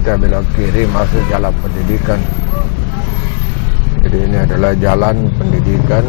kita belok kiri masuk jalan pendidikan. Jadi ini adalah jalan pendidikan.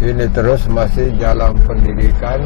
Ini terus masih jalan pendidikan.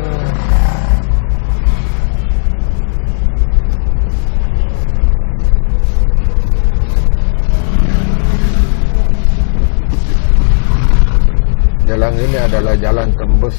Jalan ini adalah jalan tembus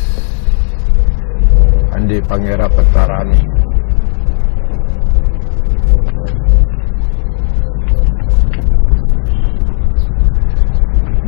Andi Pangerap Petarani.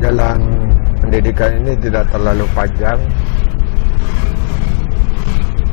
Jalan pendidikan ini tidak terlalu panjang.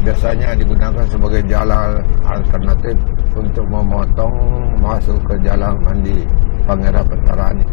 Biasanya digunakan sebagai jalan alternatif untuk memotong masuk ke jalan Andi Pangerap Petarani.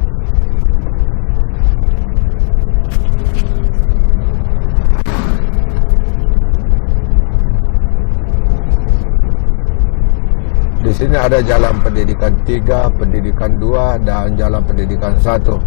Di sini ada jalan pendidikan 3, pendidikan 2, dan jalan pendidikan 1.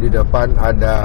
Di depan ada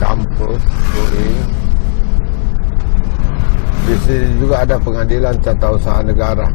kampus UI. Di sini juga ada pengadilan tata usaha negara.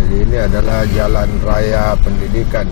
Jadi ini adalah jalan raya pendidikan.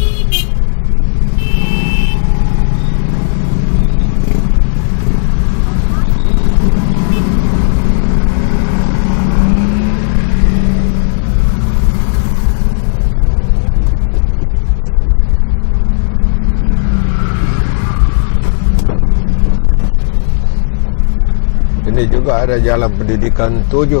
Ini juga ada jalan pendidikan 7.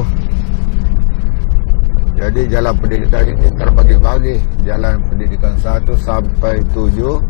Jadi jalan pendidikan ini terbagi-bagi. Jalan pendidikan 1 sampai 7.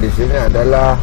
Di sini adalah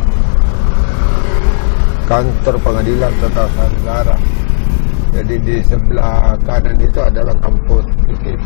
kantor pengadilan tata usaha negara. Jadi di sebelah kanan itu adalah kampus UKIP.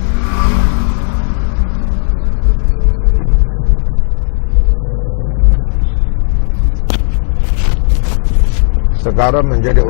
Sekarang menjadi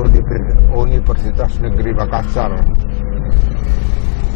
Universitas Negeri Makassar,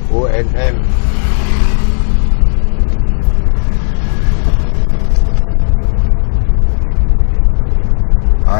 UNM.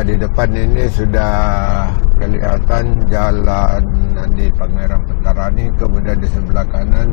Di depan ini sudah kelihatan jalan Andi Pangerap Petarani. Kemudian di sebelah kanan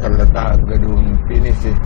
terletak gedung Pinisi.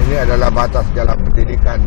Ini adalah batas jalan pendidikan.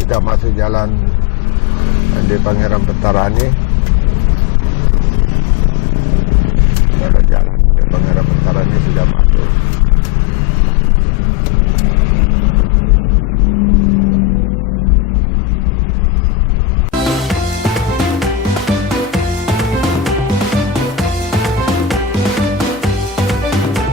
Kita masuk jalan Andi Pangerap Petarani.